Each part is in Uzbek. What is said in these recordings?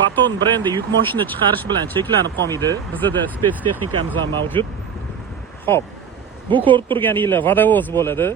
Foton brendi yuk mashina chiqarish bilan cheklanib qolmaydi. Bizda spets texnikamiz ham mavjud. Xo'p. Bu ko'rib turganingizlar vodovoz bo'ladi.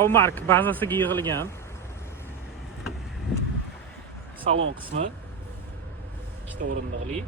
Aumark bazasiga yig'ilgan salon qismi. Ikkita o'rindiqli.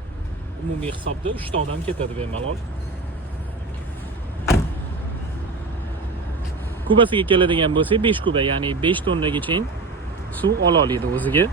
Umumiy hisobda 3 ta odam ketadi bemalol. Kubasiga keladigan bo'lsak 5 kuba, ya'ni 5 tonnagacha suv ola oladi o'ziga.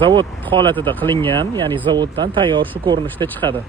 Zavod holatida qilingan, ya'ni zavoddan tayyor shu ko'rinishda chiqadi.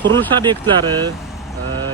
Qurilish obyektlari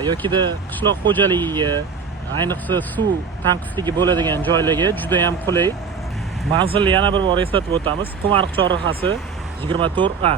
yokida qishloq xo'jaligiga, ayniqsa suv tanqisligi bo'ladigan joylarga juda ham qulay. Manzilni yana bir bor eslatib o'tamiz. Qumariq chorrahasi 24A.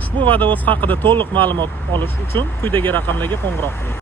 Ushbu vodovoz haqida to'liq ma'lumot olish uchun quyidagi raqamlarga qo'ng'iroq qiling.